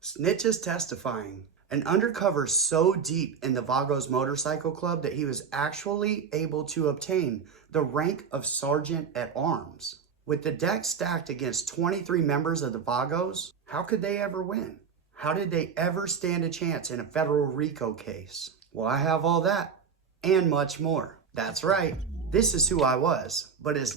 Snitches testifying. An undercover so deep in the Vagos motorcycle club that he was actually able to obtain the rank of sergeant at arms. With the deck stacked against 23 members of the Vagos, how could they ever win? How did they ever stand a chance in a Federal Rico case? Well, I have all that and much more. That's right. This is who I was, but it's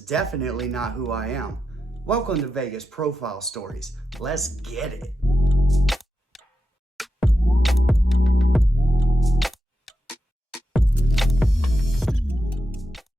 definitely not who I am. Welcome to Vegas Profile Stories. Let's get it.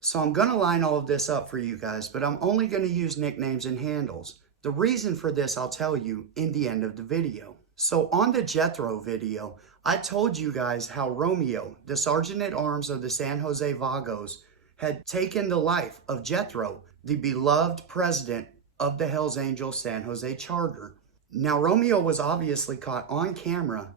So I'm going to line all of this up for you guys, but I'm only going to use nicknames and handles. The reason for this I'll tell you in the end of the video. So on the Jethro video, I told you guys how Romeo, the sergeant at arms of the San Jose Vagos, had taken the life of Jethro, the beloved president of the Hells Angels San Jose Charter. Now Romeo was obviously caught on camera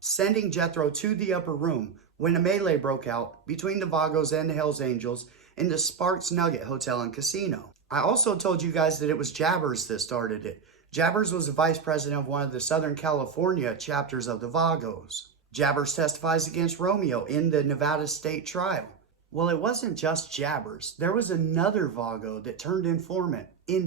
sending Jethro to the upper room when a melee broke out between the Vagos and the Hells Angels in the Sparks Nugget Hotel and Casino. I also told you guys that it was Jabbers that started it. Jabbers was the vice president of one of the Southern California chapters of the Vagos. Jabbers testifies against Romeo in the Nevada state trial. Well, it wasn't just Jabbers. There was another Vago that turned informant in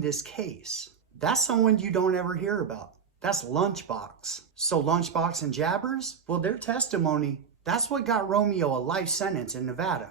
this case. That's someone you don't ever hear about. That's Lunchbox. So Lunchbox and Jabbers, well, their testimony, that's what got Romeo a life sentence in Nevada.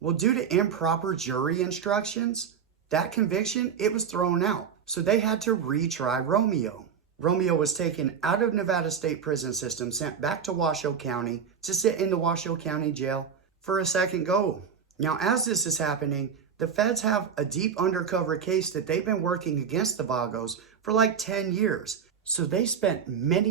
Well, due to improper jury instructions, that conviction, it was thrown out. So they had to retry Romeo. Romeo was taken out of Nevada State Prison System, sent back to Washoe County to sit in the Washoe County Jail for a second go. Now, as this is happening, the feds have a deep undercover case that they've been working against the Vagos for like 10 years. So they spent many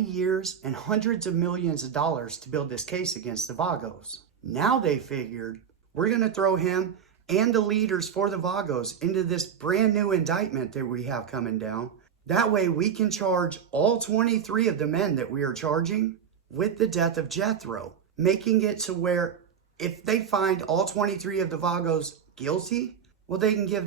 years and hundreds of millions of dollars to build this case against the Vagos. Now they figured, we're going to throw him and the leaders for the Vagos into this brand new indictment that we have coming down. That way we can charge all 23 of the men that we are charging with the death of Jethro, making it to where if they find all 23 of the Vagos guilty, well, they can give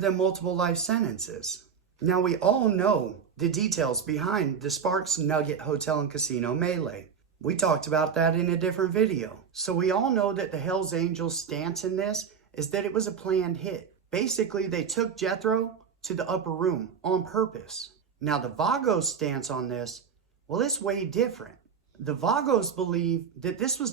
them multiple life sentences. Now, we all know the details behind the Sparks Nugget Hotel and Casino melee. We talked about that in a different video. So we all know that the Hells Angels' stance in this is that it was a planned hit. Basically, they took Jethro to the upper room on purpose. Now, the Vagos' stance on this, well, it's way different. The Vagos believe that this was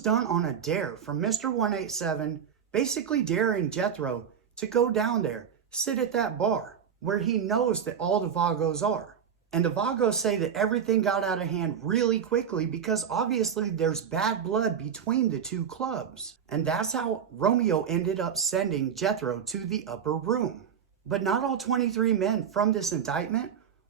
done on a dare from Mr. 187, basically daring Jethro to go down there, sit at that bar where he knows that all the Vagos are. And the Vagos say that everything got out of hand really quickly because obviously there's bad blood between the two clubs. And that's how Romeo ended up sending Jethro to the upper room. But not all 23 men from this indictment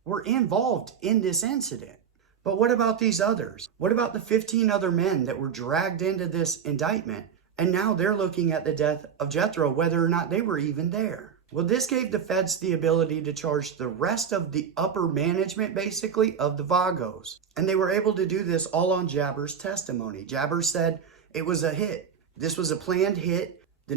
were involved in this incident. But what about these others? What about the 15 other men that were dragged into this indictment? And now they're looking at the death of Jethro, whether or not they were even there. Well, this gave the feds the ability to charge the rest of the upper management, basically, of the Vagos. And they were able to do this all on Jabbers' testimony. Jabbers said it was a hit. This was a planned hit. The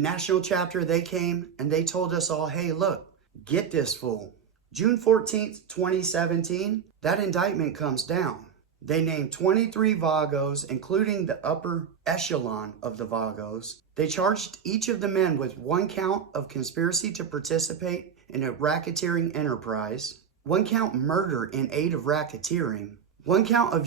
national chapter, they came and they told us all, hey, look, get this fool. June 14th, 2017, that indictment comes down. They named 23 Vagos, including the upper echelon of the Vagos. They charged each of the men with 1 count of conspiracy to participate in a racketeering enterprise, 1 count murder in aid of racketeering, 1 count of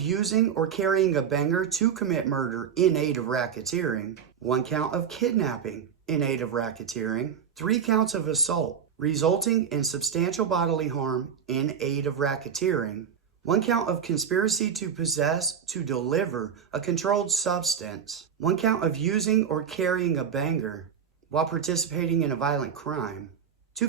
using or carrying a banger to commit murder in aid of racketeering, 1 count of kidnapping in aid of racketeering, 3 counts of assault resulting in substantial bodily harm in aid of racketeering, 1 count of conspiracy to possess, to deliver a controlled substance, 1 count of using or carrying a banger while participating in a violent crime, 2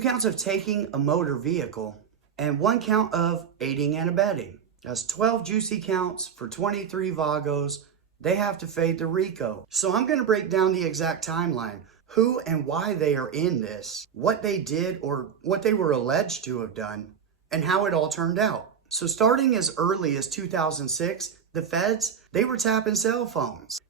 counts of taking a motor vehicle, and 1 count of aiding and abetting. That's 12 juicy counts for 23 Vagos. They have to fade the Rico. So I'm going to break down the exact timeline, who and why they are in this, what they did or what they were alleged to have done, and how it all turned out. So starting as early as 2006, the feds, they were tapping cell phones.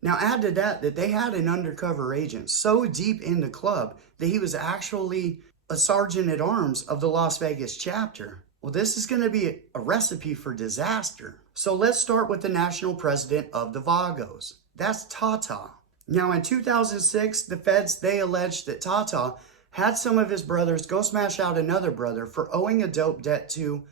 Now add to that they had an undercover agent so deep in the club that he was actually a sergeant at arms of the Las Vegas chapter. Well, this is going to be a recipe for disaster. So let's start with the national president of the Vagos. That's Tata. Now in 2006, the feds, they alleged that Tata had some of his brothers go smash out another brother for owing a dope debt to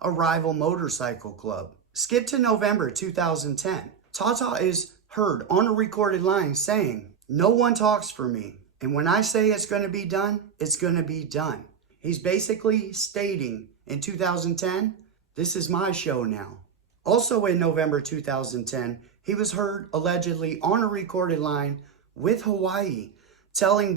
a rival motorcycle club. Skip to November 2010. Tata is heard on a recorded line saying, "No one talks for me. And when I say it's going to be done, it's going to be done." He's basically stating in 2010, this is my show now. Also in November 2010, he was heard allegedly on a recorded line with Hawaii, telling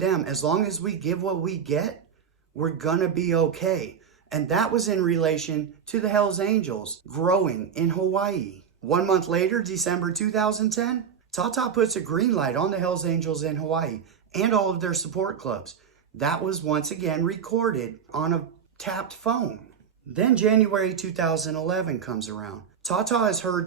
them as long as we give what we get, we're gonna be okay. And that was in relation to the Hells Angels growing in Hawaii. 1 month later, December 2010, Tata puts a green light on the Hells Angels in Hawaii and all of their support clubs. That was once again recorded on a tapped phone. Then January 2011 comes around. Tata is heard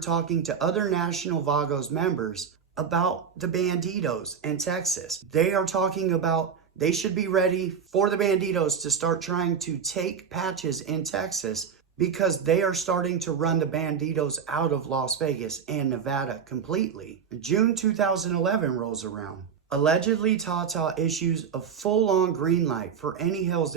talking to other National Vagos members about the Banditos in Texas. They are talking about they should be ready for the Banditos to start trying to take patches in Texas because they are starting to run the Banditos out of Las Vegas and Nevada completely. June 2011 rolls around. Allegedly, Tata issues a full-on green light for any Hells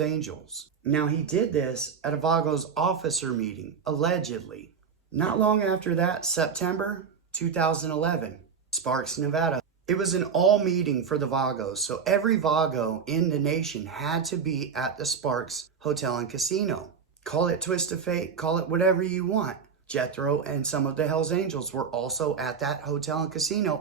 Angels. Now, he did this at a Vagos officer meeting, allegedly. Not long after that, September 2011, Sparks, Nevada. It was an all meeting for the Vagos, so every Vago in the nation had to be at the Sparks Hotel and Casino. Call it twist of fate, call it whatever you want. Jethro and some of the Hells Angels were also at that hotel and casino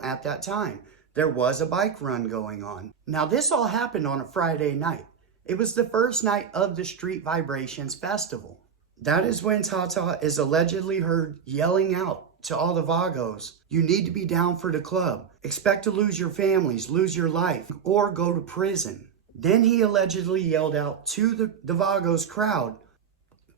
at that time. There was a bike run going on. Now, this all happened on a Friday night. It was the first night of the Street Vibrations Festival. That is when Tata is allegedly heard yelling out to all the Vagos, "You need to be down for the club. Expect to lose your families, lose your life, or go to prison." Then he allegedly yelled out to the Vagos crowd,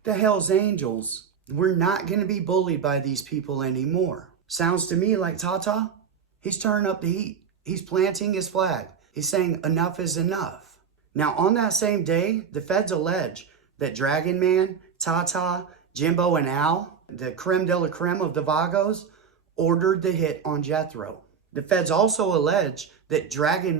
"The Hells Angels, we're not going to be bullied by these people anymore." Sounds to me like Tata, he's turning up the heat. He's planting his flag. He's saying enough is enough. Now, on that same day, the feds allege that Dragon Man, Tata, Jimbo, and Al, the creme de la creme of the Vagos, ordered the hit on Jethro. The feds also allege that Dragon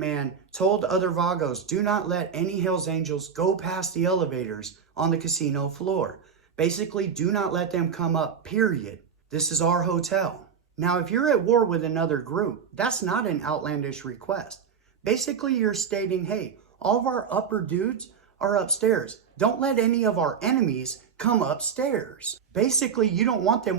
Man told other Vagos, "Do not let any Hells Angels go past the elevators on the casino floor. Basically, do not let them come up, period. This is our hotel." Now, if you're at war with another group, that's not an outlandish request. Basically, you're stating, hey, all of our upper dudes are upstairs. Don't let any of our enemies come upstairs. Basically, you don't want them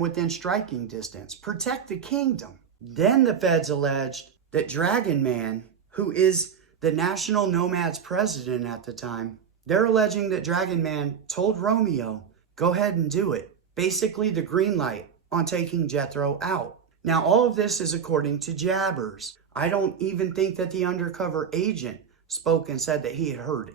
within striking distance. Protect the kingdom. Then the feds alleged that Dragon Man, who is the National Nomads president at the time, they're alleging that Dragon Man told Romeo, "Go ahead and do it." Basically, the green light on taking Jethro out. Now, all of this is according to Jabbers. I don't even think that the undercover agent spoke and said that he had heard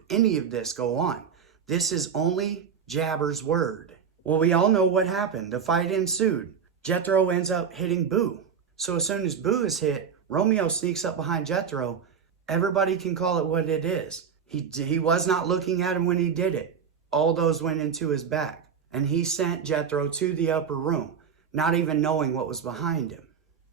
any of this go on. This is only Jabbers' word. Well, we all know what happened. The fight ensued. Jethro ends up hitting Boo. So as soon as Boo is hit, Romeo sneaks up behind Jethro. Everybody can call it what it is. He was not looking at him when he did it. All those went into his back. And he sent Jethro to the upper room, not even knowing what was behind him.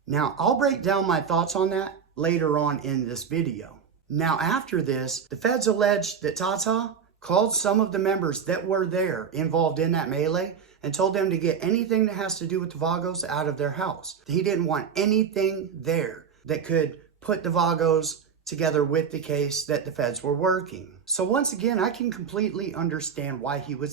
Now, I'll break down my thoughts on that later on in this video. Now, after this, the feds alleged that Tata called some of the members that were there involved in that melee and told them to get anything that has to do with the Vagos out of their house. He didn't want anything there that could put the Vagos together with the case that the feds were working. So once again, I can completely understand why he would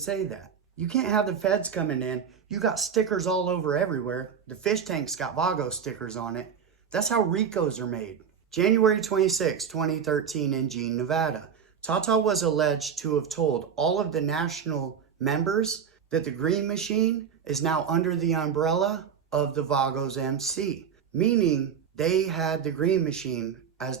say that. You can't have the feds coming in. You got stickers all over everywhere. The fish tank's got Vago stickers on it. That's how Ricos are made. January 26, 2013 in Jean, Nevada. Tata was alleged to have told all of the national members that the Green Machine is now under the umbrella of the Vagos MC, meaning they had the Green Machine as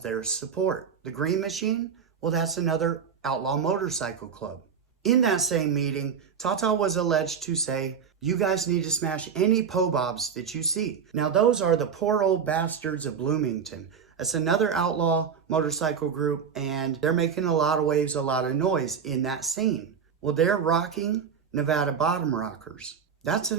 their support. The Green Machine, well, that's another outlaw motorcycle club. In that same meeting, Tata was alleged to say, "You guys need to smash any po-bobs that you see." Now, those are the Poor Old Bastards of Bloomington. It's another outlaw motorcycle group, and they're making a lot of waves, a lot of noise in that scene. Well, they're rocking Nevada bottom rockers. That's a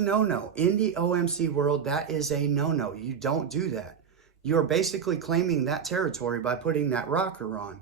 no-no. In the OMC world, that is a no-no. You don't do that. You are basically claiming that territory by putting that rocker on.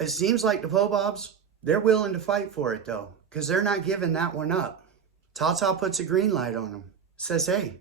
It seems like the Pobobs, they're willing to fight for it though, because they're not giving that one up. Tata puts a green light on them. Says, hey,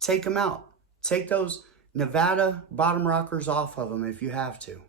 take them out. Take those Nevada bottom rockers off of them if you have to.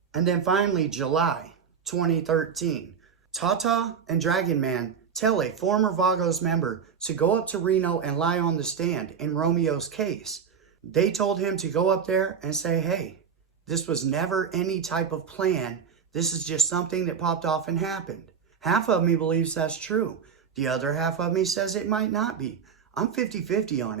And then finally, July 2013, Tata and Dragon Man tell a former Vagos member to go up to Reno and lie on the stand in Romeo's case. They told him to go up there and say, hey, this was never any type of plan. This is just something that popped off and happened. Half of me believes that's true. The other half of me says it might not be. I'm 50-50 on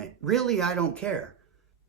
it. Really, I don't care.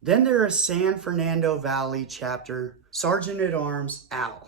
Then there is San Fernando Valley Chapter Sergeant at Arms Al.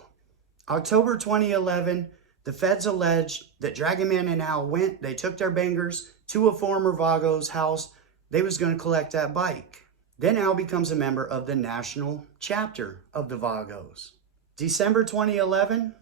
October 2011, the feds alleged that Dragon Man and Al they took their bangers to a former Vagos house. They was going to collect that bike. Then Al becomes a member of the national chapter of the Vagos. December 2011,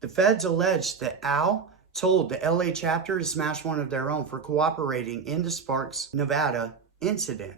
the feds alleged that Al told the LA chapter to smash one of their own for cooperating in the Sparks, Nevada incident.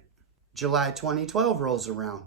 July 2012 rolls around.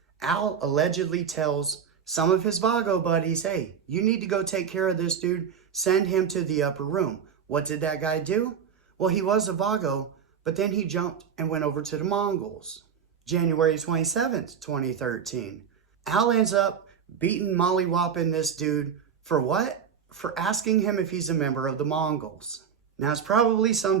Al allegedly tells some of his Vago buddies, hey, you need to go take care of this dude. Send him to the upper room. What did that guy do? Well, he was a Vago, but then he jumped and went over to the Mongols. January 27th, 2013. Al ends up beating, mollywopping this dude for what? For asking him if he's a member of the Mongols. Now, it's probably some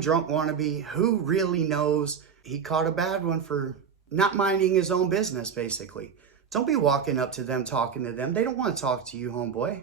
drunk wannabe who really knows. He caught a bad one for not minding his own business, basically. Don't be walking up to them, talking to them. They don't want to talk to you, homeboy.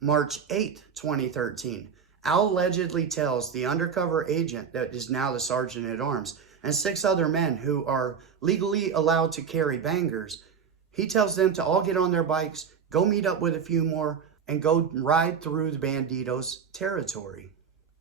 March 8th, 2013. Al allegedly tells the undercover agent that is now the sergeant at arms and 6 other men who are legally allowed to carry bangers. He tells them to all get on their bikes, go meet up with a few more, and go ride through the Banditos territory.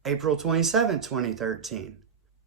April 27, 2013.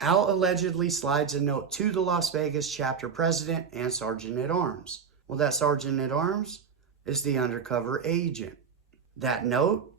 Al allegedly slides a note to the Las Vegas chapter president and sergeant at arms. Well, that sergeant at arms is the undercover agent. That note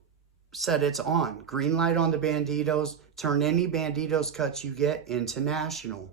said it's on. Green light on the Banditos. Turn any Banditos cuts you get into national.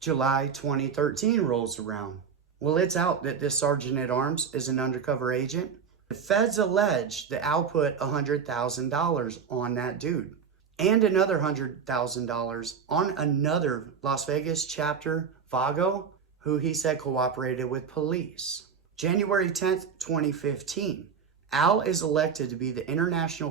July 2013 rolls around. Well, it's out that this sergeant at arms is an undercover agent. The feds allege that Al put $100,000 on that dude and another $100,000 on another Las Vegas chapter Vago who he said cooperated with police. January 10th, 2015, Al is elected to be the international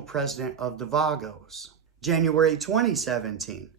president of the Vagos. January 2017,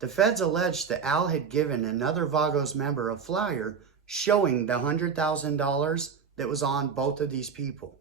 the feds alleged that Al had given another Vagos member a flyer showing the $100,000 that was on both of these people.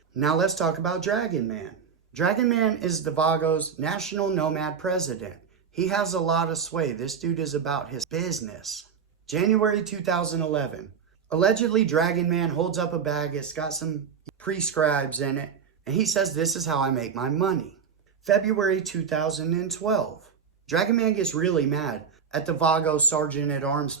Now let's talk about Dragon Man. Dragon Man is the Vagos national nomad president. He has a lot of sway. This dude is about his business. January 2011. Allegedly, Dragon Man holds up a bag. It's got some prescribes in it. And he says, this is how I make my money. February 2012. Dragon Man gets really mad at the Vagos Sergeant at Arms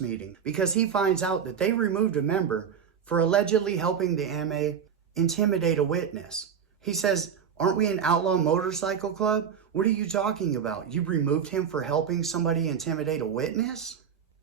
meeting because he finds out that they removed a member for allegedly helping the MA intimidate a witness. He says, aren't we an outlaw motorcycle club? What are you talking about? You removed him for helping somebody intimidate a witness?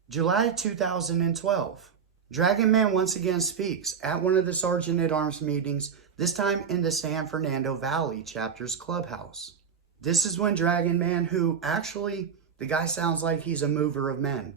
July 2012. Dragon Man once again speaks at one of the Sergeant at Arms meetings, this time in the San Fernando Valley chapter's clubhouse. This is when Dragon Man, who actually, the guy sounds like he's a mover of men.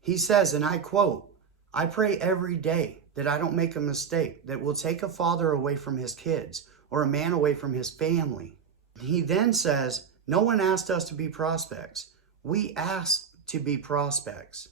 He says, and I quote, I pray every day that I don't make a mistake that will take a father away from his kids or a man away from his family. He then says, no one asked us to be prospects. We asked to be prospects.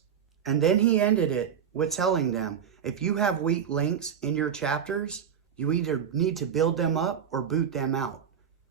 And then he ended it with telling them, if you have weak links in your chapters, you either need to build them up or boot them out,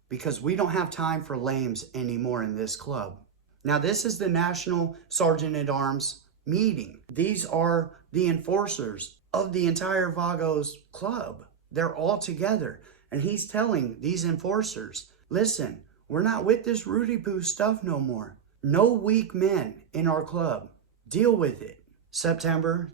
because we don't have time for lames anymore in this club. Now, this is the National Sergeant at Arms meeting. These are the enforcers of the entire Vagos club. They're all together. And he's telling these enforcers, listen, we're not with this Rudy Poo stuff no more. No weak men in our club. Deal with it. September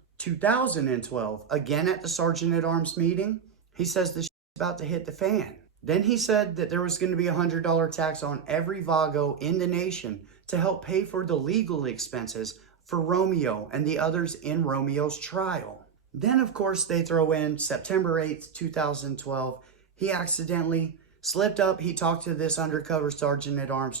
2012, again at the Sergeant at Arms meeting, he says this shit's about to hit the fan. Then he said that there was going to be a $100 tax on every Vago in the nation to help pay for the legal expenses for Romeo and the others in Romeo's trial. Then, of course, they throw in September 8th, 2012. He accidentally slipped up. He talked to this undercover sergeant at arms,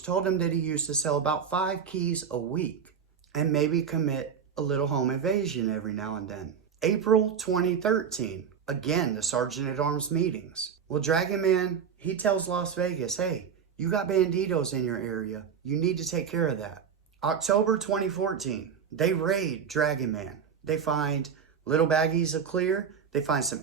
told him that he used to sell about 5 keys a week and maybe commit a little home invasion every now and then. April 2013, again, the sergeant at arms meetings. Well, Dragon Man, he tells Las Vegas, hey, you got banditos in your area. You need to take care of that. October 2014, they raid Dragon Man. They find little baggies of clear. They find some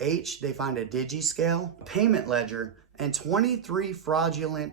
H. They find a digi-scale, a payment ledger, and 23 fraudulent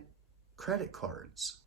credit cards.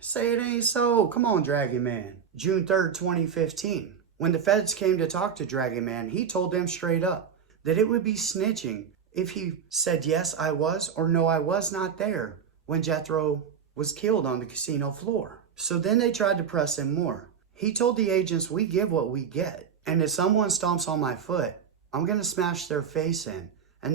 Say it ain't so. Come on, Dragon Man. June 3rd, 2015. When the feds came to talk to Dragon Man, he told them straight up that it would be snitching if he said, yes, I was, or no, I was not there when Jethro was killed on the casino floor. So then they tried to press him more. He told the agents, we give what we get. And if someone stomps on my foot, I'm going to smash their face in. And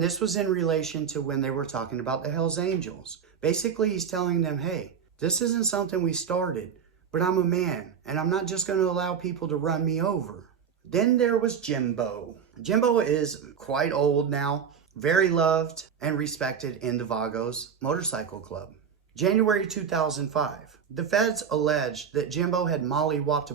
this was in relation to when they were talking about the Hells Angels. Basically, he's telling them, hey, this isn't something we started, but I'm a man, and I'm not just going to allow people to run me over. Then there was Jimbo. Jimbo is quite old now, very loved and respected in the Vagos Motorcycle Club. January 2005, the feds alleged that Jimbo had mollywopped a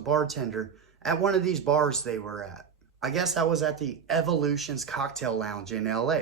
bartender at one of these bars they were at. I guess that was at the Evolutions Cocktail Lounge in LA.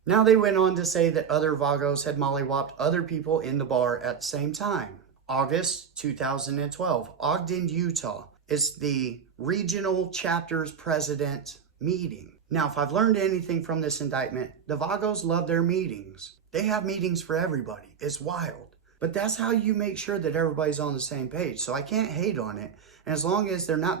Now they went on to say that other Vagos had mollywopped other people in the bar at the same time. August 2012, Ogden, Utah is the regional chapter's president meeting. Now, if I've learned anything from this indictment, the Vagos love their meetings. They have meetings for everybody. It's wild. But that's how you make sure that everybody's on the same page. So I can't hate on it. And as long as they're not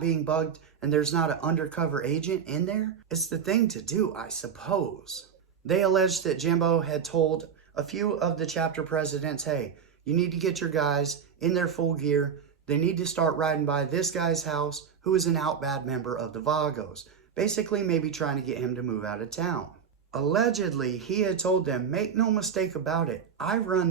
being bugged and there's not an undercover agent in there, it's the thing to do, I suppose. They alleged that Jimbo had told a few of the chapter presidents, hey, you need to get your guys in their full gear. They need to start riding by this guy's house who is an out-bad member of the Vagos. Basically, maybe trying to get him to move out of town. Allegedly, he had told them, make no mistake about it, I run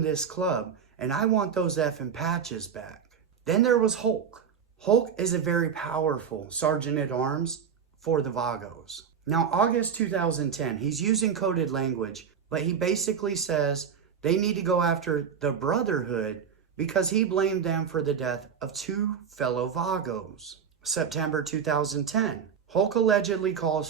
this club and I want those effing patches back. Then there was Hulk. Hulk is a very powerful sergeant at arms for the Vagos. Now, August 2010, he's using coded language, but he basically says they need to go after the Brotherhood because he blamed them for the death of 2 fellow Vagos. September 2010, Hulk allegedly calls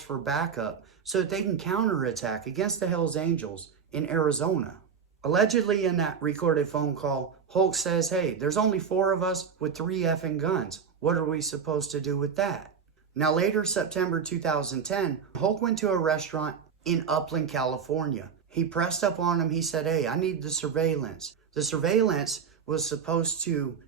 for backup so that they can counterattack against the Hells Angels in Arizona. Allegedly in that recorded phone call, Hulk says, hey, there's only 4 of us with 3 effing guns. What are we supposed to do with that? Now later, September 2010, Hulk went to a restaurant in Upland, California. He pressed up on him. He said, hey, I need the surveillance. The surveillance was supposed to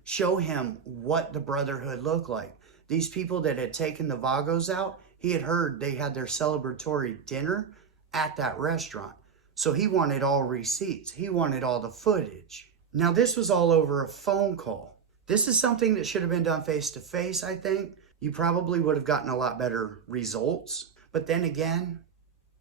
show him what the Brotherhood looked like. These people that had taken the Vagos out, he had heard they had their celebratory dinner at that restaurant. So he wanted all receipts. He wanted all the footage. Now this was all over a phone call. This is something that should have been done face to face, I think. You probably would have gotten a lot better results. But then again,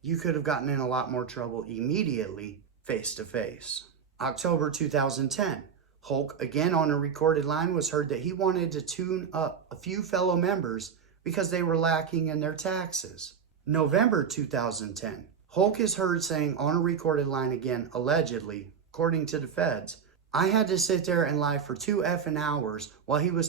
you could have gotten in a lot more trouble immediately face to face. October 2010, Hulk, again on a recorded line, was heard that he wanted to tune up a few fellow members because they were lacking in their taxes. November 2010, Hulk is heard saying on a recorded line again, allegedly, according to the feds, I had to sit there and lie for 2 effing hours while he was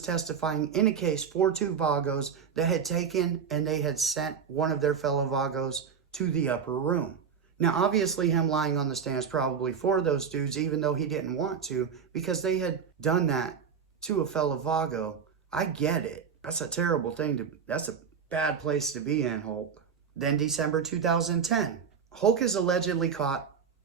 testifying in a case for 2 Vagos that had taken and they had sent one of their fellow Vagos to the upper room. Now, obviously, him lying on the stand is probably for those dudes, even though he didn't want to, because they had done that to a fellow Vago. I get it. That's a terrible thing that's a bad place to be in, Hulk. Then December 2010, Hulk is allegedly caught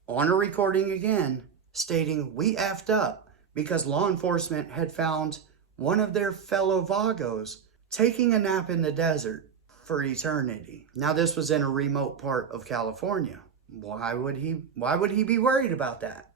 on a recording again, stating, we effed up because law enforcement had found one of their fellow Vagos taking a nap in the desert for eternity. Now, this was in a remote part of California. Why would he be worried about that?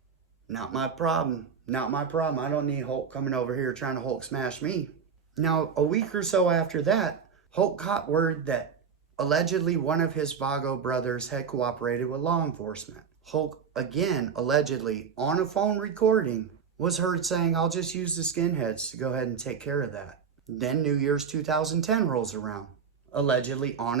Not my problem. Not my problem. I don't need Hulk coming over here trying to Hulk smash me. Now, a week or so after that, Hulk caught word that allegedly one of his Vago brothers had cooperated with law enforcement. Hulk, again, allegedly, on a phone recording, was heard saying, I'll just use the skinheads to go ahead and take care of that. Then New Year's 2010 rolls around. Allegedly on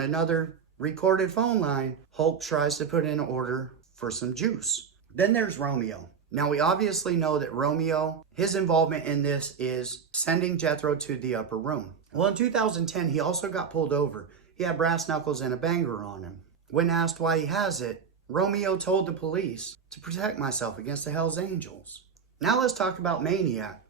another recorded phone line, Hulk tries to put in an order for some juice. Then there's Romeo. Now we obviously know that Romeo, his involvement in this is sending Jethro to the upper room. Well, in 2010, he also got pulled over. He had brass knuckles and a banger on him. When asked why he has it, Romeo told the police to protect myself against the Hells Angels. Now let's talk about Maniac,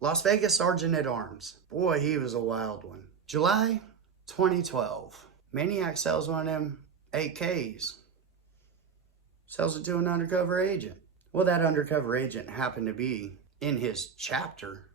Las Vegas Sergeant at Arms. Boy, he was a wild one. July 2012. Maniac sells one of them AKs. Sells it to an undercover agent. Well, that undercover agent happened to be in his chapter.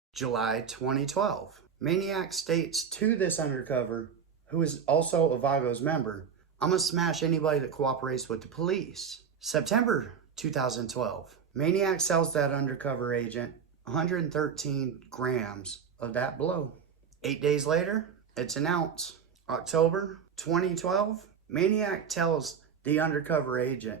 July 2012. Maniac states to this undercover, who is also a Vagos member, I'm gonna smash anybody that cooperates with the police. September 2012. Maniac sells that undercover agent 113 grams of that blow. 8 days later, it's an ounce. October 2012, Maniac tells the undercover agent,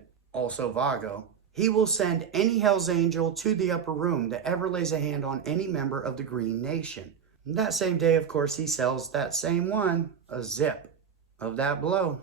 also Vago, he will send any Hells Angel to the upper room that ever lays a hand on any member of the Green Nation. And that same day, of course, he sells that same one a zip of that blow.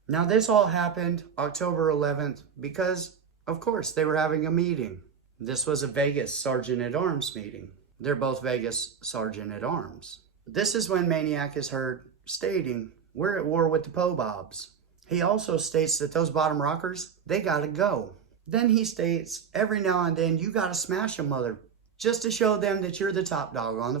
Now this all happened October 11th because, of course, they were having a meeting. This was a Vegas Sergeant at Arms meeting. They're both Vegas Sergeant at Arms. This is when Maniac is heard stating, we're at war with the Po-Bobs. He also states that those bottom rockers, they gotta go. Then he states, every now and then you gotta smash a mother just to show them that you're the top dog on the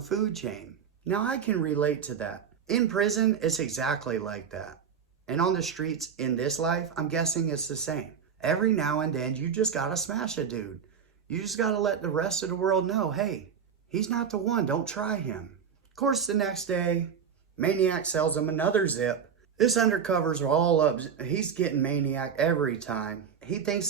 food chain. Now I can relate to that. In prison, it's exactly like that. And on the streets in this life, I'm guessing it's the same. Every now and then you just gotta smash a dude. You just gotta let the rest of the world know, hey, he's not the one, don't try him. Of course, the next day, Maniac sells him another zip. This undercover's all up. He's getting Maniac every time. He thinks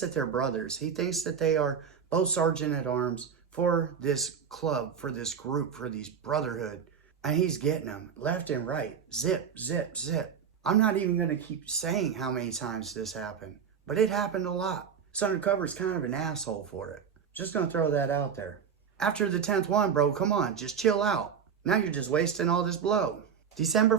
that they're brothers. He thinks that they are both Sergeant at Arms for this club, for this group, for these brotherhood. And he's getting them left and right. Zip, zip, zip. I'm not even going to keep saying how many times this happened, but it happened a lot. This undercover's kind of an asshole for it. Just going to throw that out there. After the 10th one, bro, come on, just chill out. Now you're just wasting all this blow. December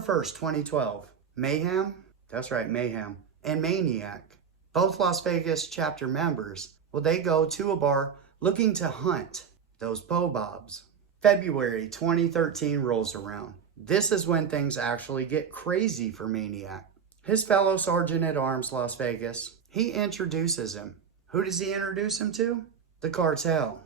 1st, 2012. Mayhem, that's right, Mayhem, and Maniac, both Las Vegas chapter members, well, they go to a bar looking to hunt those Po-Bobs. February 2013 rolls around. This is when things actually get crazy for Maniac. His fellow Sergeant at Arms, Las Vegas, he introduces him. Who does he introduce him to? The cartel.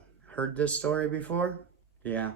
Heard this story before? Yeah.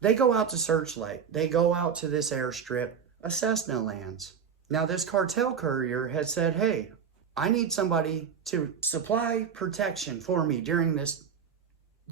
They go out to Searchlight. They go out to this airstrip, a Cessna lands. Now this cartel courier had said, hey, I need somebody to supply protection for me during this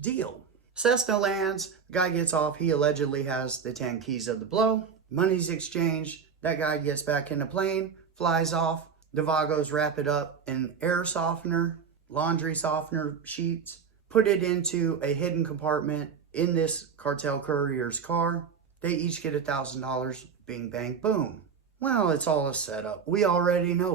deal. Cessna lands, the guy gets off, he allegedly has the 10 keys of the blow. Money's exchanged, that guy gets back in the plane, flies off. The Vagos wrap it up in air softener, laundry softener sheets, put it into a hidden compartment in this cartel courier's car. They each get $1,000, bing, bang, boom. Well, it's all a setup. We already know,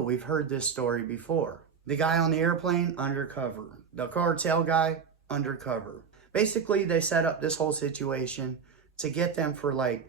we've heard this story before. The guy on the airplane, undercover. The cartel guy, undercover. Basically, they set up this whole situation to get them for like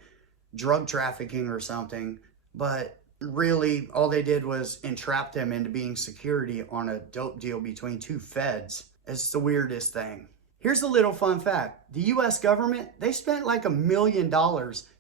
drug trafficking or something, but really all they did was entrap them into being security on a dope deal between two feds. It's the weirdest thing. Here's a little fun fact. The US government, they spent like $1 million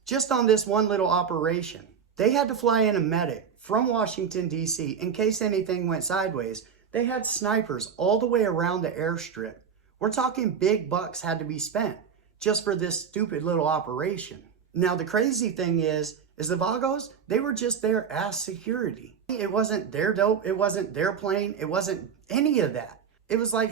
just on this one little operation. They had to fly in a medic from Washington, D.C. in case anything went sideways. They had snipers all the way around the airstrip. We're talking big bucks had to be spent just for this stupid little operation. Now, the crazy thing is the Vagos, they were just there as security. It wasn't their dope. It wasn't their plane. It wasn't any of that. It was like,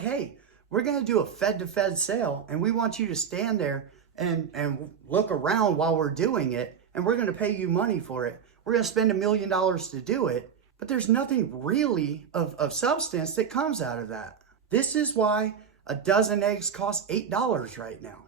hey, we're going to do a Fed-to-Fed sale, and we want you to stand there and look around while we're doing it, and we're going to pay you money for it. We're going to spend $1 million to do it, but there's nothing really of substance that comes out of that. This is why a dozen eggs cost $8 right now.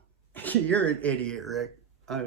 You're an idiot, Rick. All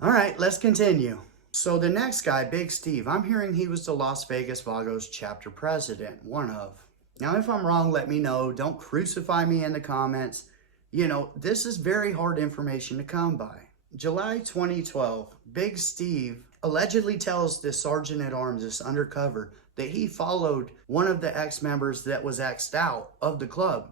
right, let's continue. So the next guy, Big Steve, I'm hearing he was the Las Vegas Vagos chapter president, one of. Now, if I'm wrong, let me know. Don't crucify me in the comments. You know, this is very hard information to come by. July 2012, Big Steve allegedly tells this sergeant at arms, this undercover, that he followed one of the ex-members that was X'd out of the club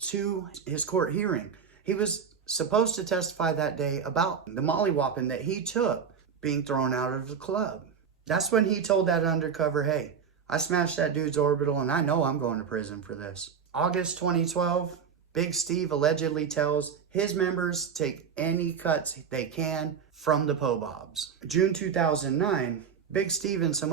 to his court hearing. He was supposed to testify that day about the mollywopping that he took being thrown out of the club. That's when he told that undercover, hey, I smashed that dude's orbital and I know I'm going to prison for this. August 2012, Big Steve allegedly tells his members take any cuts they can from the POBOBs. June 2009, Big Steve and some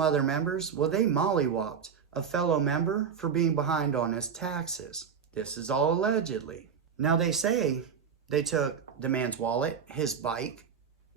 other members, well, they mollywopped a fellow member for being behind on his taxes. This is all allegedly. Now they say they took the man's wallet, his bike,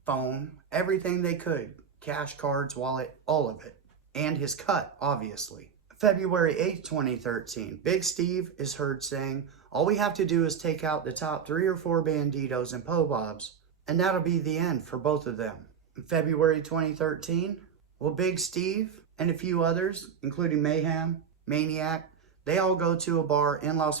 phone, everything they could, cash, cards, wallet, all of it, and his cut, obviously. February 8th, 2013, Big Steve is heard saying, all we have to do is take out the top 3 or 4 banditos and POBOBs, and that'll be the end for both of them. In February 2013, well, Big Steve and a few others, including Mayhem, Maniac, they all go to a bar in Las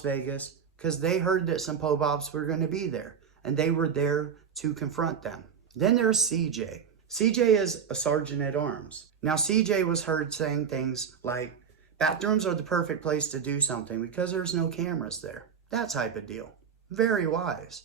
Vegas because they heard that some POBOBs were going to be there, and they were there to confront them. Then there's CJ. CJ is a sergeant at arms. Now, CJ was heard saying things like, bathrooms are the perfect place to do something because there's no cameras there. That type of deal. Very wise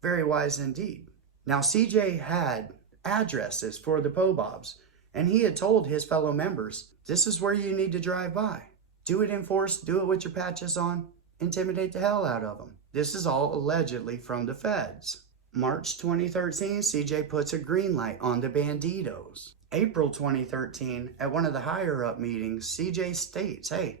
indeed. Now, CJ had addresses for the POBOBs, and he had told his fellow members, this is where you need to drive by. Do it in force, do it with your patches on, intimidate the hell out of them. This is all allegedly from the feds. March 2013, CJ puts a green light on the banditos. April 2013, at one of the higher up meetings, CJ states, hey,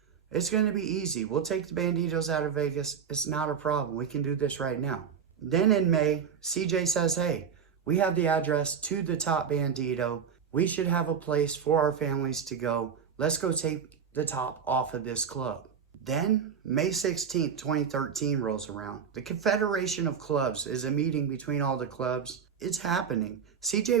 it's going to be easy. We'll take the banditos out of Vegas. It's not a problem. We can do this right now. Then in May, CJ says, hey, we have the address to the top bandito. We should have a place for our families to go. Let's go take the top off of this club. Then May 16th, 2013 rolls around. The Confederation of Clubs is a meeting between all the clubs. It's happening. CJ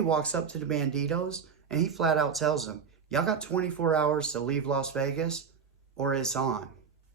walks up to the banditos and he flat out tells them, y'all got 24 hours to leave Las Vegas or it's on.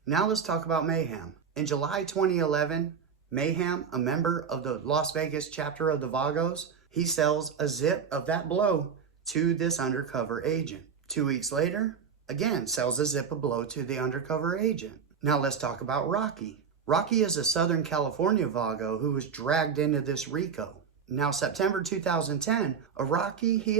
Now let's talk about Mayhem. In July 2011, Mayhem, a member of the Las Vegas chapter of the Vagos, he sells a zip of that blow to this undercover agent. 2 weeks later, again, sells a zip of blow to the undercover agent. Now let's talk about Rocky. Rocky is a Southern California Vago who was dragged into this Rico. Now, September 2010, Rocky, he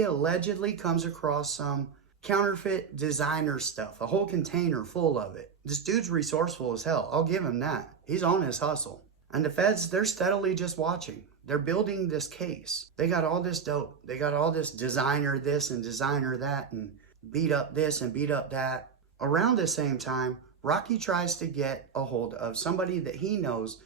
allegedly comes across some counterfeit designer stuff, a whole container full of it. This dude's resourceful as hell. I'll give him that. He's on his hustle. And the feds, they're steadily just watching. They're building this case. They got all this dope. They got all this designer this and designer that and beat up this and beat up that. Around the same time, Rocky tries to get a hold of somebody that he knows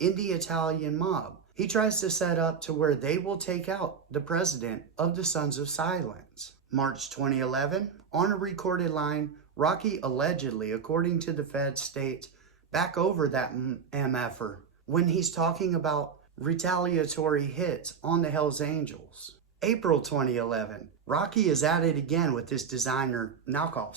in the Italian mob. He tries to set up to where they will take out the president of the Sons of Silence. March 2011, on a recorded line, Rocky allegedly, according to the Fed, states back over that MFer when he's talking about retaliatory hits on the Hells Angels. April 2011, Rocky is at it again with this designer knockoff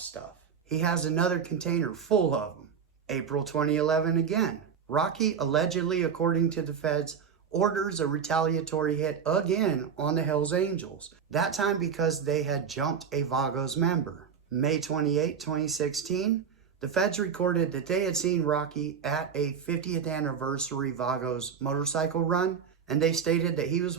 stuff. He has another container full of them. April 2011 again. Rocky allegedly, according to the feds, orders a retaliatory hit again on the Hells Angels. That time because they had jumped a Vagos member. May 28, 2016, the feds recorded that they had seen Rocky at a 50th anniversary Vagos motorcycle run, and they stated that he was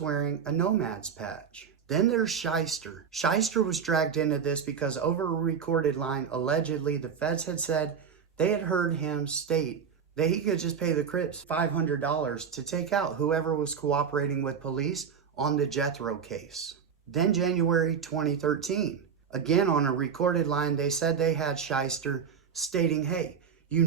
wearing a Nomad's patch. Then there's Shyster. Shyster was dragged into this because over a recorded line, allegedly the feds had said they had heard him state that he could just pay the Crips $500 to take out whoever was cooperating with police on the Jethro case. Then January 2013, again on a recorded line, they said they had Shyster stating, hey, you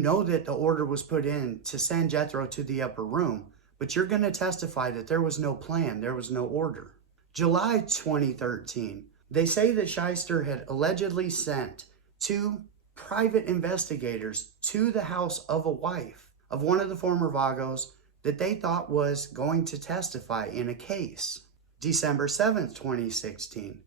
know that the order was put in to send Jethro to the upper room, but you're going to testify that there was no plan, there was no order. July 2013, they say that Shyster had allegedly sent 2 private investigators to the house of a wife of one of the former Vagos that they thought was going to testify in a case. December 7th, 2016,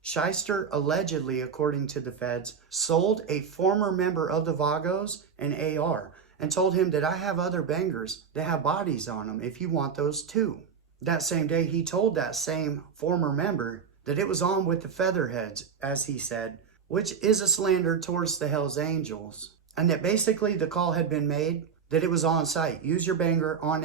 Shyster allegedly, according to the feds, sold a former member of the Vagos an AR and told him that I have other bangers that have bodies on them if you want those too. That same day, he told that same former member that it was on with the Featherheads, as he said, which is a slander towards the Hells Angels. And that basically the call had been made that it was on site. Use your banger on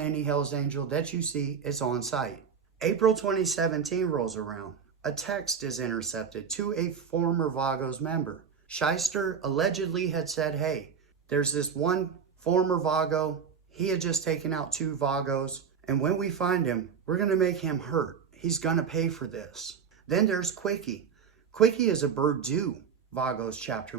any Hells Angel that you see, it's on site. April 2017 rolls around. A text is intercepted to a former Vagos member. Shyster allegedly had said, hey, there's this one former Vago. He had just taken out 2 Vagos. And when we find him, we're going to make him hurt. He's going to pay for this. Then there's Quickie. Quickie is a Purdue Vagos chapter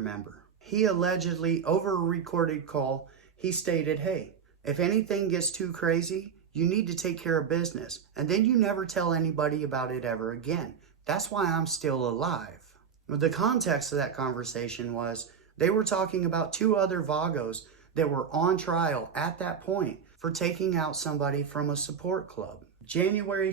member. He allegedly, over a recorded call, he stated, hey, if anything gets too crazy, you need to take care of business. And then you never tell anybody about it ever again. That's why I'm still alive. The context of that conversation was they were talking about 2 other Vagos that were on trial at that point for taking out somebody from a support club. January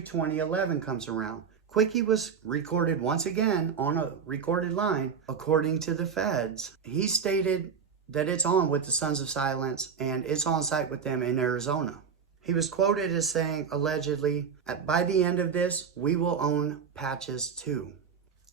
2011 comes around. Quickie was recorded once again on a recorded line. According to the feds, he stated that it's on with the Sons of Silence and it's on site with them in Arizona. He was quoted as saying, allegedly, by the end of this, we will own patches too.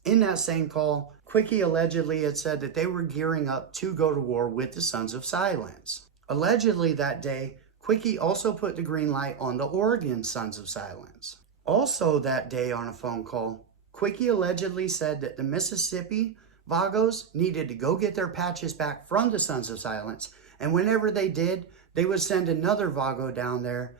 In that same call, Quickie allegedly had said that they were gearing up to go to war with the Sons of Silence. Allegedly that day, Quickie also put the green light on the Oregon Sons of Silence. Also that day on a phone call, Quickie allegedly said that the Mississippi Vagos needed to go get their patches back from the Sons of Silence, and whenever they did, they would send another Vago down there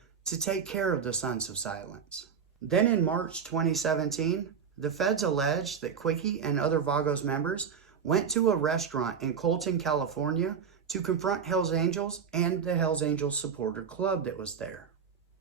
to take care of the Sons of Silence. Then in March 2017, the feds alleged that Quickie and other Vagos members went to a restaurant in Colton, California to confront Hells Angels and the Hells Angels supporter club that was there.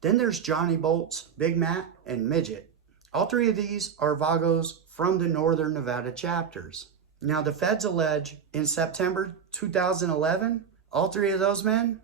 Then there's Johnny Bolts, Big Matt, and Midget. All 3 of these are Vagos from the Northern Nevada chapters. Now the feds allege in September 2011, all 3 of those men,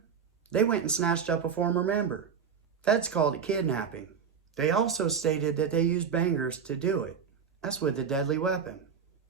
they went and snatched up a former member. Feds called it kidnapping. They also stated that they used bangers to do it. That's with a deadly weapon.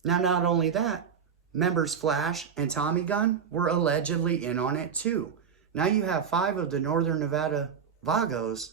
Now not only that, members Flash and Tommy Gun were allegedly in on it too. Now you have 5 of the Northern Nevada Vagos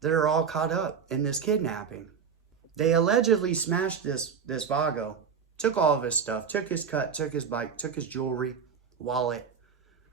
that are all caught up in this kidnapping. They allegedly smashed this Vago, took all of his stuff, took his cut, took his bike, took his jewelry, wallet.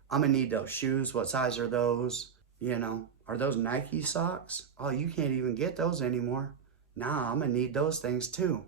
I'm gonna need those shoes. What size are those? You know, are those Nike socks? Oh, you can't even get those anymore. Nah, I'm gonna need those things too.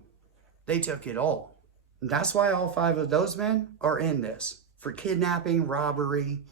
They took it all. That's why all 5 of those men are in this for kidnapping, robbery,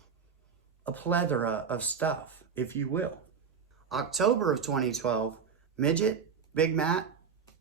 a plethora of stuff, if you will. October of 2012, Midget, Big Matt,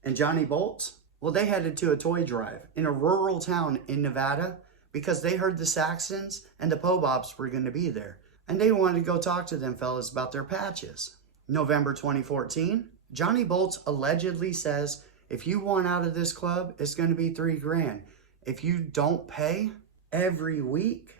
and Johnny Bolts, well, they headed to a toy drive in a rural town in Nevada because they heard the Saxons and the Pobops were going to be there. And they wanted to go talk to them fellas about their patches. November 2014, Johnny Bolts allegedly says, if you want out of this club, it's going to be $3 grand. If you don't pay every week,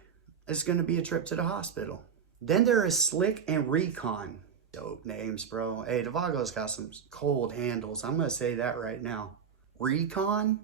it's going to be a trip to the hospital. Then there is Slick and Recon. Dope names, bro. Hey, the Vagos got some cold handles. I'm going to say that right now. Recon?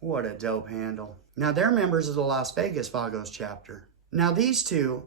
What a dope handle. Now, they're members of the Las Vegas Vagos chapter. Now, these 2,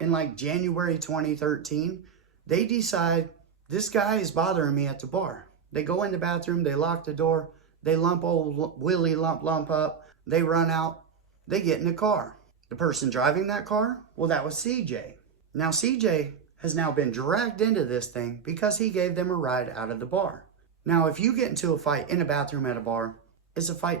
in like January 2013, they decide, this guy is bothering me at the bar. They go in the bathroom, they lock the door, they lump old Willie lump up, they run out, they get in the car. The person driving that car, well, that was CJ. Now, CJ has now been dragged into this thing because he gave them a ride out of the bar. Now, if you get into a fight in a bathroom at a bar, it's a fight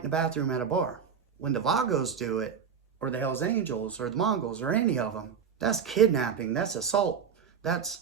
in a bathroom at a bar. When the Vagos do it, or the Hells Angels, or the Mongols, or any of them, that's kidnapping, that's assault, that's,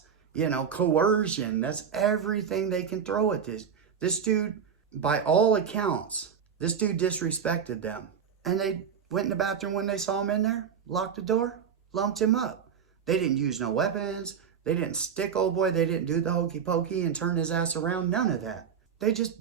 coercion, that's everything they can throw at this. This dude, by all accounts, this dude disrespected them. And they went in the bathroom when they saw him in there, locked the door, lumped him up. They didn't use no weapons. They didn't stick old boy. They didn't do the hokey pokey and turn his ass around. None of that. They just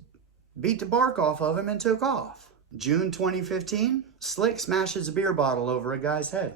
beat the bark off of him and took off. June 2015, Slick smashes a beer bottle over a guy's head.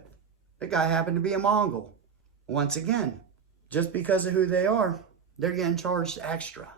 The guy happened to be a Mongol. Once again, just because of who they are, they're getting charged extra.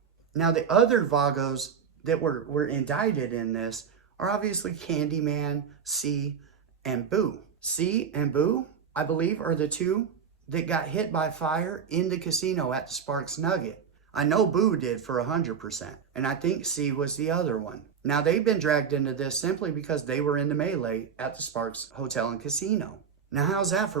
Now, the other Vagos that were indicted in this are obviously Candyman, C, and Boo. C and Boo, I believe, are the 2 that got hit by fire in the casino at the Sparks Nugget. I know Boo did for 100%, and I think C was the other one. Now, they've been dragged into this simply because they were in the melee at the Sparks Hotel and Casino. Now, how's that for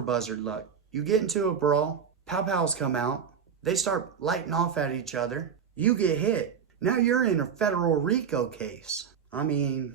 buzzard luck? You get into a brawl, pow-pows come out, they start lighting off at each other, you get hit. Now you're in a Federal Rico case. I mean,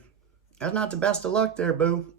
that's not the best of luck there, Boo.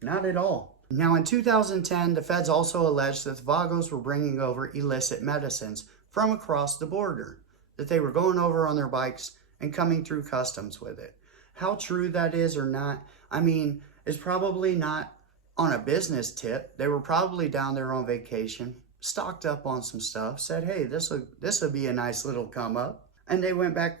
Not at all. Now, in 2010, the feds also alleged that the Vagos were bringing over illicit medicines from across the border, that they were going over on their bikes and coming through customs with it. How true that is or not, I mean, it's probably not on a business tip. They were probably down there on vacation, stocked up on some stuff, said, hey, this will be a nice little come up, and they went back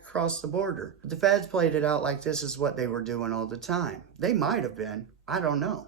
across the border. But the feds played it out like this is what they were doing all the time. They might have been. I don't know.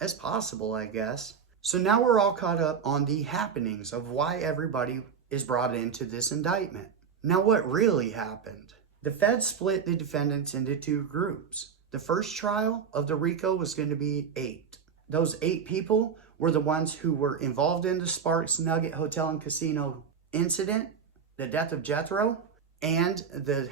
It's possible, I guess. So now we're all caught up on the happenings of why everybody is brought into this indictment. Now, what really happened? The feds split the defendants into two groups. The first trial of the RICO was going to be 8. Those 8 people were the ones who were involved in the Sparks Nugget Hotel and Casino incident, the death of Jethro, and the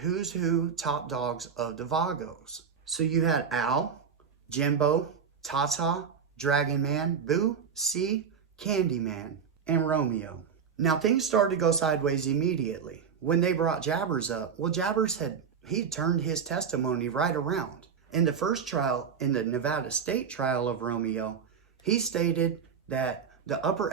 who's who top dogs of the Vagos. So you had Al, Jimbo, Tata, Dragon Man, Boo, C, Candyman, and Romeo. Now things started to go sideways immediately. When they brought Jabbers up, well, Jabbers he turned his testimony right around. In the first trial, in the Nevada state trial of Romeo, he stated that the upper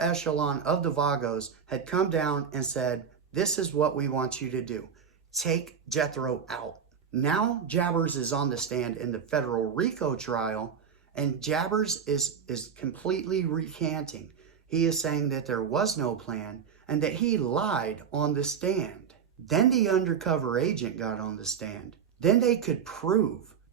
echelon of the Vagos had come down and said, this is what we want you to do. Take Jethro out. Now Jabbers is on the stand in the Federal Rico trial, and Jabbers is completely recanting. He is saying that there was no plan and that he lied on the stand. Then the undercover agent got on the stand. Then they had proof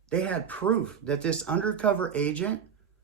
that this undercover agent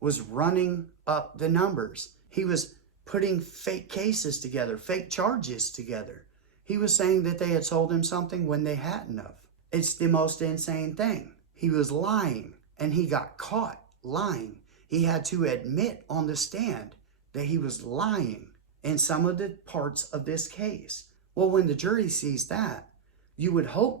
was running up the numbers. He was putting fake cases together, fake charges together. He was saying that they had sold him something when they hadn't have. It's the most insane thing. He was lying, and he got caught lying. He had to admit on the stand that he was lying in some of the parts of this case. Well, when the jury sees that, you would hope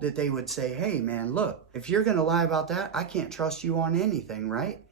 that they would say, hey man, look, if you're going to lie about that, I can't trust you on anything, right?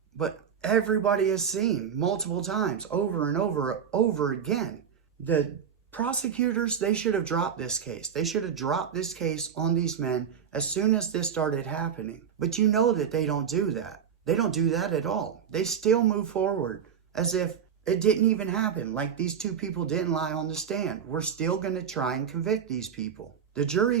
But everybody has seen multiple times, over and over again, the prosecutors, they should have dropped this case. They should have dropped this case on these men as soon as this started happening. But you know that they don't do that. They don't do that at all. They still move forward as if it didn't even happen, like these 2 people didn't lie on the stand. We're still going to try and convict these people. The jury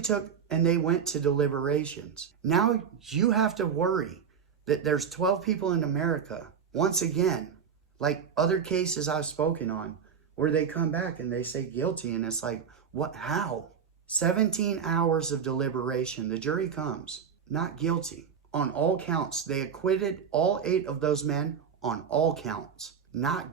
took and they went to deliberations. Now you have to worry that there's 12 people in America, once again, like other cases I've spoken on, where they come back and they say guilty, and it's like, what, how? 17 hours of deliberation, the jury comes, not guilty. On all counts, they acquitted all 8 of those men on all counts, not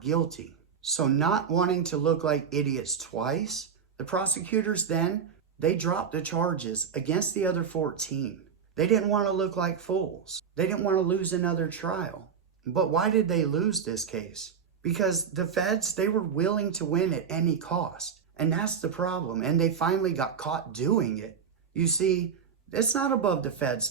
guilty. So not wanting to look like idiots twice, the prosecutors then, they dropped the charges against the other 14. They didn't want to look like fools. They didn't want to lose another trial. But why did they lose this case? Because the feds, they were willing to win at any cost. And that's the problem. And they finally got caught doing it. You see, it's not above the feds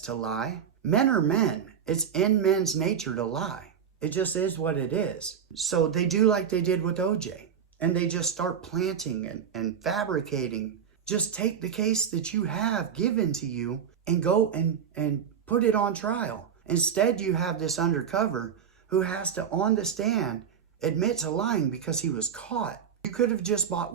to lie. Men are men. It's in men's nature to lie. It just is what it is. So they do like they did with OJ. And they just start planting and fabricating. Just take the case that you have given to you and go and put it on trial. Instead, you have this undercover who has to, on the stand, admit to lying because he was caught. You could have just bought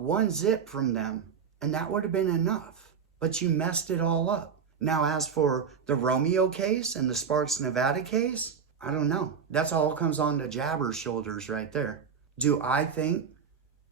1 zip from them and that would have been enough. But you messed it all up. Now, as for the Romeo case and the Sparks Nevada case, I don't know. That's all comes on to Jabber's shoulders right there. Do I think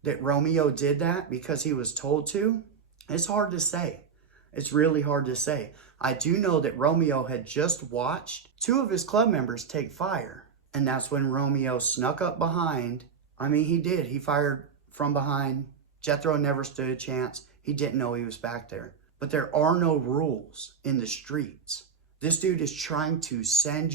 that Romeo did that because he was told to? It's hard to say. It's really hard to say. I do know that Romeo had just watched 2 of his club members take fire. And that's when Romeo snuck up behind. I mean, he did. He fired from behind. Jethro never stood a chance. He didn't know he was back there. But there are no rules in the streets. This dude is trying to send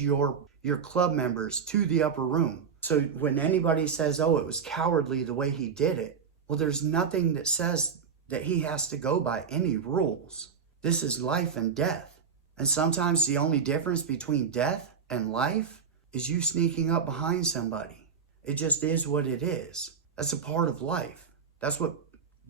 your club members to the upper room. So when anybody says, oh, it was cowardly the way he did it, well, there's nothing that says that he has to go by any rules. This is life and death. And sometimes the only difference between death and life is you sneaking up behind somebody. It just is what it is. That's a part of life. That's what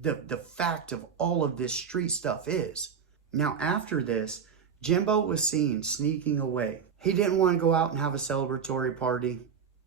the fact of all of this street stuff is. Now, after this, Jimbo was seen sneaking away. He didn't want to go out and have a celebratory party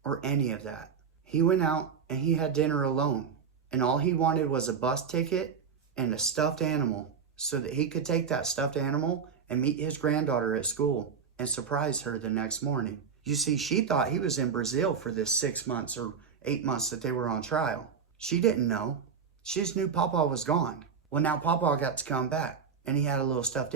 or any of that. He went out and he had dinner alone. And all he wanted was a bus ticket and a stuffed animal so that he could take that stuffed animal and meet his granddaughter at school and surprise her the next morning. You see, she thought he was in Brazil for this 6 months or 8 months that they were on trial. She didn't know. She just knew Papa was gone. Well, now Papa got to come back and he had a little stuffed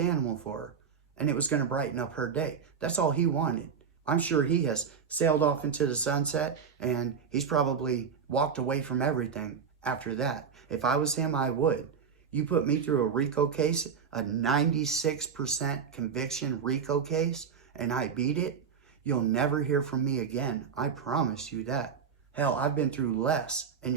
animal for her and it was going to brighten up her day. That's all he wanted. I'm sure he has sailed off into the sunset and he's probably walked away from everything after that. If I was him, I would. You put me through a RICO case, a 96% conviction RICO case, and I beat it, you'll never hear from me again. I promise you that. Hell, I've been through less, and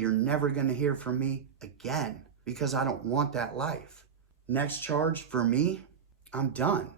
you're never going to hear from me again because I don't want that life. Next charge for me, I'm done.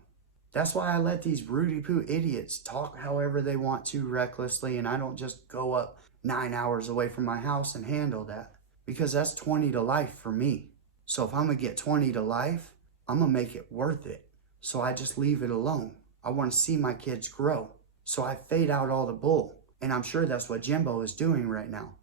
That's why I let these Rudy-poo idiots talk however they want to recklessly, and I don't just go up 9 hours away from my house and handle that because that's 20 to life for me. So if I'm going to get 20 to life, I'm going to make it worth it. So I just leave it alone. I want to see my kids grow. So I fade out all the bull. And I'm sure that's what Jimbo is doing right now.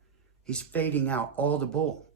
He's fading out all the bull.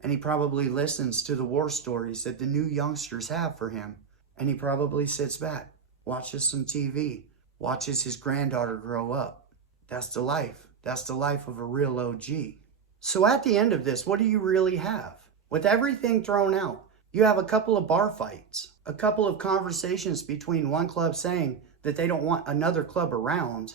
And he probably listens to the war stories that the new youngsters have for him. And he probably sits back, watches some TV, watches his granddaughter grow up. That's the life. That's the life of a real OG. So at the end of this, what do you really have? With everything thrown out, you have a couple of bar fights, a couple of conversations between one club saying that they don't want another club around,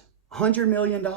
$100 million, 2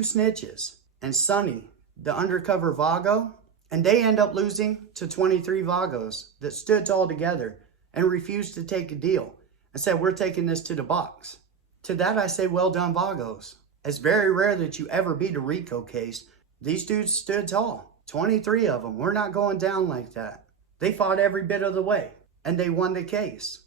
snitches, and Sonny, the undercover Vago, and they end up losing to 23 Vagos that stood tall together and refused to take a deal and said, we're taking this to the box. To that I say, well done, Vagos. It's very rare that you ever beat a RICO case. These dudes stood tall. 23 of them. We're not going down like that. They fought every bit of the way, and they won the case.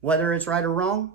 Whether it's right or wrong,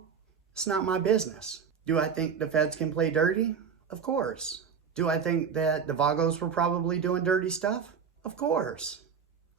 it's not my business. Do I think the feds can play dirty? Of course. Do I think that the Vagos were probably doing dirty stuff? Of course.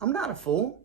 I'm not a fool.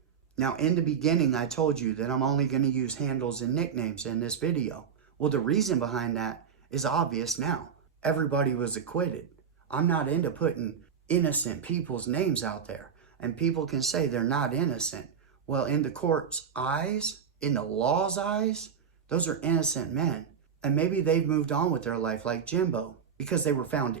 Now, in the beginning, I told you that I'm only going to use handles and nicknames in this video. Well, the reason behind that is obvious now. Everybody was acquitted. I'm not into putting innocent people's names out there, and people can say they're not innocent. Well, in the court's eyes, in the law's eyes, those are innocent men, and maybe they've moved on with their life like Jimbo because they were found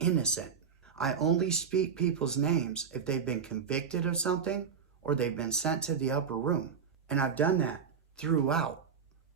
innocent. I only speak people's names if they've been convicted of something or they've been sent to the upper room, and I've done that throughout.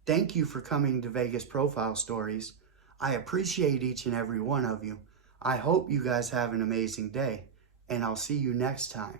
Thank you for coming to Vegas Profile Stories. I appreciate each and every one of you. I hope you guys have an amazing day, and I'll see you next time.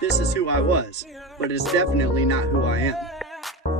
This is who I was, but it's definitely not who I am.